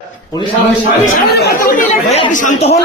আপনি শান্ত হন,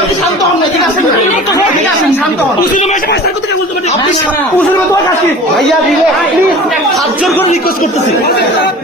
আপনি শান্ত হন না, ঠিক আছে? ভাইয়া হাত জোর করে রিকোয়েস্ট করতেছি,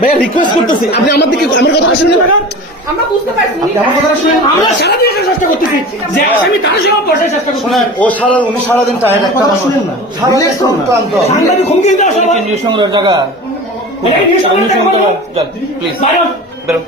ভাইয়া রিকোয়েস্ট করতেছি, আপনি আমার দিকে আমার কথাটা শুনুন। আমরা বুঝতে পারছি আমার কথাটা শুনুন। আমরা সারাদিন চেষ্টা করতেছি যে আসামি তার সঙ্গে বসার চেষ্টা করছি। উনি সারাদিন টায়ার্ড একটা মানুষ, শুনেন না, সারাদিন ক্লান্ত। সাংবাদিক হুমকি দিতে আসলে নিউজ সংগ্রহের জায়গা এই নিউজ নিউজ সংগ্রহ সংগ্রহ প্লিজ বাইরে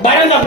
বাইরে যাও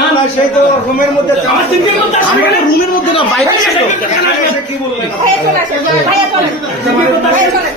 না না সেই তো রুমের মধ্যে আমার তিনটে লোক তার আমরা সঙ্গে রুমের মধ্যে না, বাইরে ছিল। কি বলবে? ভাইয়া চলে আসেন, ভাইয়া চলে ভাইয়া চলে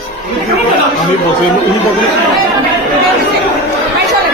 আমি বলছি উনি বলবেন ভাই চলে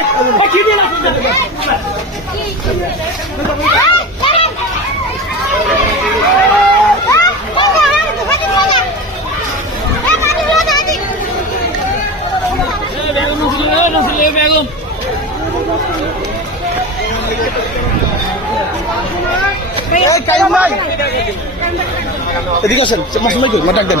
এদিকে আসেন, মাসুম ভাই কই? ডাক দেন।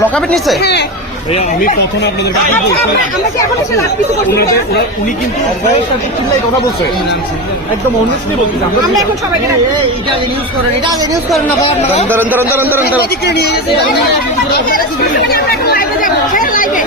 লকআপের নিচে আমি প্রথমে আপনাদের আমরা কি এখন এসে লাভ কিছু করছি না? উনি কিন্তু কথা বলছে, একদম অনেস্টলি বলছে। আমরা এখন সবাইকে ডাকি। ধরেন ধরেন ধরেন ধরেন ধরেন। আমরা এখন লাইভে যাবো, হ্যাঁ লাইভে।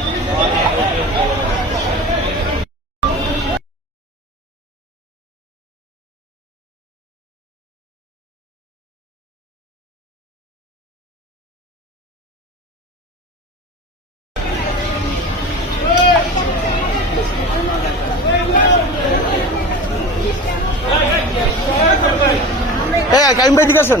হ্যাঁ কাইম ভাই এদিকে আসেন,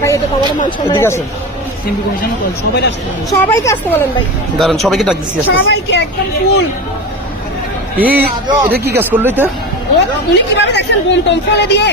ভাই এটা খবর মান সম্মান এদিকে আসেন। সবাইকে আসতে বলেন ভাই, দাঁড়ান, সবাইকে ডাক দিচ্ছি। সবাইকে একদম ফুল। এটা কি কাজ করলো এটা? উনি কিভাবে দেখছেন বোম টম ফেলে দিয়ে